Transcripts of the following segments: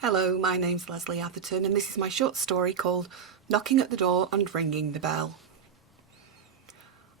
Hello, my name's Lesley Atherton and this is my short story called Knocking at the Door and Ringing the Bell.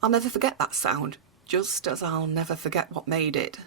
I'll never forget that sound, just as I'll never forget what made it.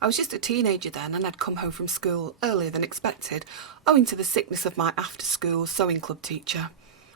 I was just a teenager then and I'd come home from school earlier than expected, owing to the sickness of my after-school sewing club teacher.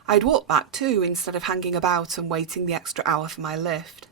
I'd walked back too, instead of hanging about and waiting the extra hour for my lift.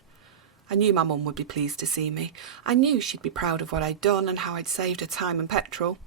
I knew my mum would be pleased to see me. I knew she'd be proud of what I'd done and how I'd saved her time and petrol.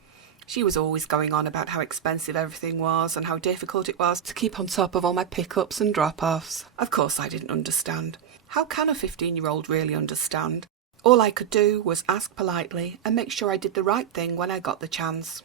She was always going on about how expensive everything was and how difficult it was to keep on top of all my pickups and drop-offs. Of course I didn't understand. How can a 15-year-old really understand? All I could do was ask politely and make sure I did the right thing when I got the chance.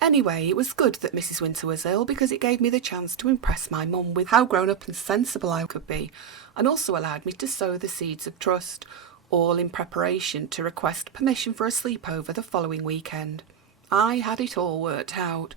Anyway, it was good that Mrs. Winter was ill because it gave me the chance to impress my mum with how grown-up and sensible I could be, and also allowed me to sow the seeds of trust, all in preparation to request permission for a sleepover the following weekend. I had it all worked out,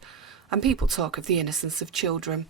and people talk of the innocence of children.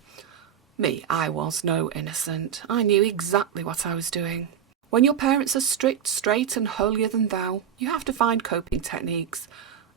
Me, I was no innocent. I knew exactly what I was doing. When your parents are strict, straight and holier than thou, you have to find coping techniques,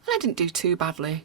and I didn't do too badly.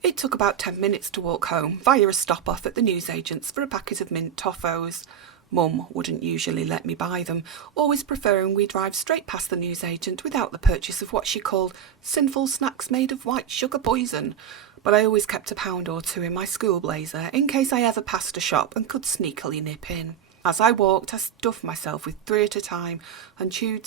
It took about 10 minutes to walk home via a stop-off at the newsagent's for a packet of mint toffos. Mum wouldn't usually let me buy them, always preferring we drive straight past the newsagent without the purchase of what she called sinful snacks made of white sugar poison, but I always kept a pound or two in my school blazer in case I ever passed a shop and could sneakily nip in. As I walked, I stuffed myself with 3 at a time and chewed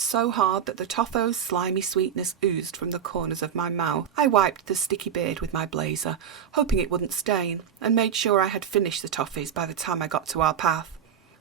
so hard that the toffo's slimy sweetness oozed from the corners of my mouth. I wiped the sticky beard with my blazer, hoping it wouldn't stain, and made sure I had finished the toffees by the time I got to our path.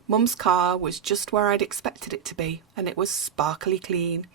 Mum's car was just where I'd expected it to be, and it was sparkly clean.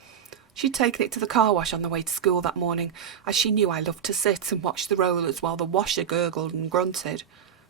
She'd taken it to the car wash on the way to school that morning, as she knew I loved to sit and watch the rollers while the washer gurgled and grunted.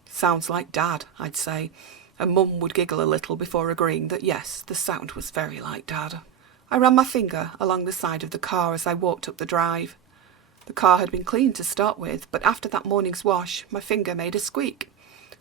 Sounds like Dad, I'd say, and Mum would giggle a little before agreeing that yes, the sound was very like Dad. I ran my finger along the side of the car as I walked up the drive. The car had been cleaned to start with, but after that morning's wash, my finger made a squeak.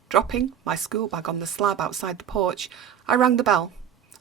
Dropping my school bag on the slab outside the porch, I rang the bell.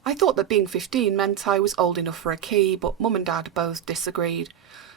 I thought that being 15 meant I was old enough for a key, but Mum and Dad both disagreed.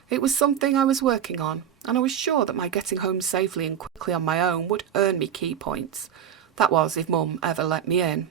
It was something I was working on, and I was sure that my getting home safely and quickly on my own would earn me key points. That was if Mum ever let me in.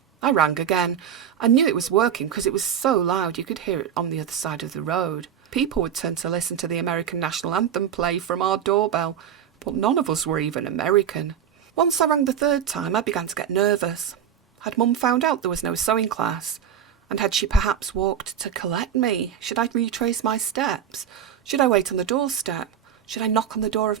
I rang again. I knew it was working because it was so loud you could hear it on the other side of the road. People would turn to listen to the American National Anthem play from our doorbell, but none of us were even American. Once I rang the 3rd time, I began to get nervous. Had Mum found out there was no sewing class? And had she perhaps walked to collect me? Should I retrace my steps? Should I wait on the doorstep? Should I knock on the door of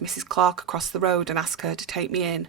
Mrs. Clark across the road and ask her to take me in?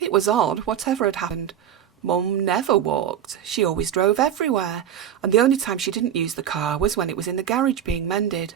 It was odd, whatever had happened. Mum never walked. She always drove everywhere, and the only time she didn't use the car was when it was in the garage being mended.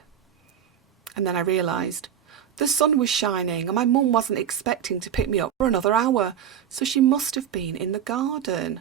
And then I realised. The sun was shining and my mum wasn't expecting to pick me up for another hour, so she must have been in the garden.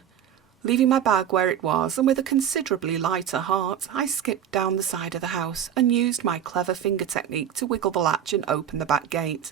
Leaving my bag where it was and with a considerably lighter heart, I skipped down the side of the house and used my clever finger technique to wiggle the latch and open the back gate.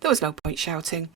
There was no point shouting.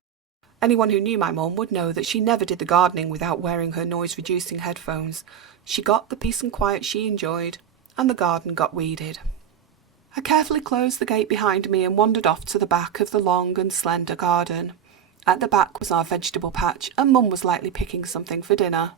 Anyone who knew my mum would know that she never did the gardening without wearing her noise-reducing headphones. She got the peace and quiet she enjoyed, and the garden got weeded. I carefully closed the gate behind me and wandered off to the back of the long and slender garden. At the back was our vegetable patch, and Mum was likely picking something for dinner.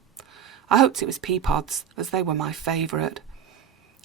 I hoped it was pea pods, as they were my favourite.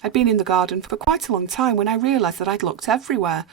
I'd been in the garden for quite a long time when I realised that I'd looked everywhere,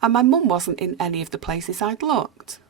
and my mum wasn't in any of the places I'd looked.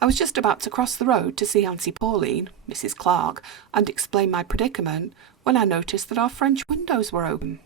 I was just about to cross the road to see Auntie Pauline, Mrs. Clark, and explain my predicament, when I noticed that our French windows were open.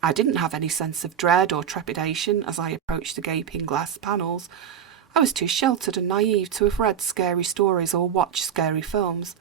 I didn't have any sense of dread or trepidation as I approached the gaping glass panels. I was too sheltered and naive to have read scary stories or watched scary films.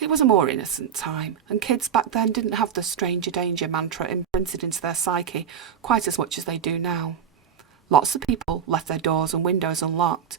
It was a more innocent time, and kids back then didn't have the stranger danger mantra imprinted into their psyche quite as much as they do now. Lots of people left their doors and windows unlocked,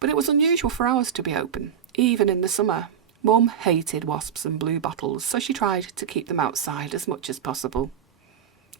but it was unusual for ours to be open, even in the summer. Mum hated wasps and bluebottles, so she tried to keep them outside as much as possible.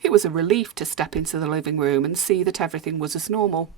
It was a relief to step into the living room and see that everything was as normal.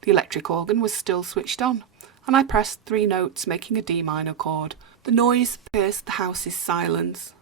The electric organ was still switched on, and I pressed 3 notes making a D minor chord. The noise pierced the house's silence.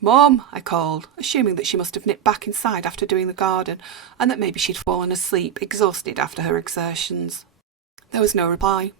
"Mum," I called, assuming that she must have nipped back inside after doing the garden, and that maybe she'd fallen asleep, exhausted after her exertions. There was no reply.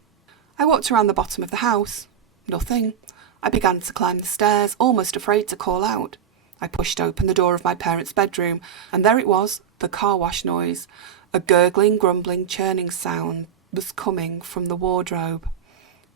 I walked around the bottom of the house. Nothing. I began to climb the stairs, almost afraid to call out. I pushed open the door of my parents' bedroom, and there it was, the car wash noise. A gurgling, grumbling, churning sound was coming from the wardrobe.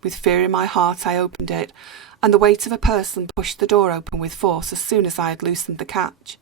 With fear in my heart, I opened it, and the weight of a person pushed the door open with force as soon as I had loosened the catch.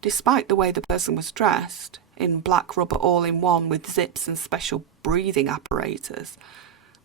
Despite the way the person was dressed, in black rubber all-in-one with zips and special breathing apparatus,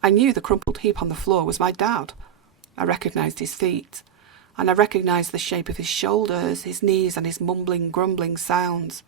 I knew the crumpled heap on the floor was my dad. I recognised his feet, and I recognised the shape of his shoulders, his knees, and his mumbling, grumbling sounds.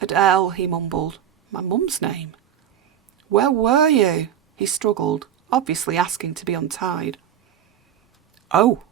"Adele," he mumbled. My mum's name. "Where were you?" he struggled, obviously asking to be untied. "Oh,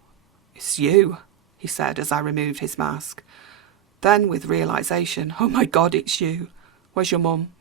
it's you," he said as I removed his mask. Then, with realisation, "Oh my God, it's you. Where's your mum?"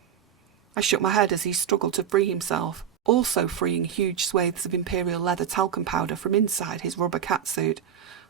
I shook my head as he struggled to free himself, also freeing huge swathes of imperial leather talcum powder from inside his rubber catsuit.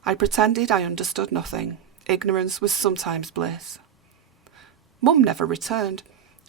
I pretended I understood nothing. Ignorance was sometimes bliss. Mum never returned,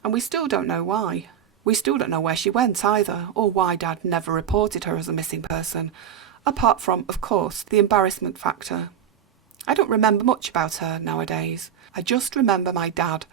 and we still don't know why. We still don't know where she went either, or why Dad never reported her as a missing person, apart from, of course, the embarrassment factor. I don't remember much about her nowadays. I just remember my dad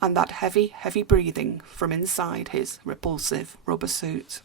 and that heavy, heavy breathing from inside his repulsive rubber suit.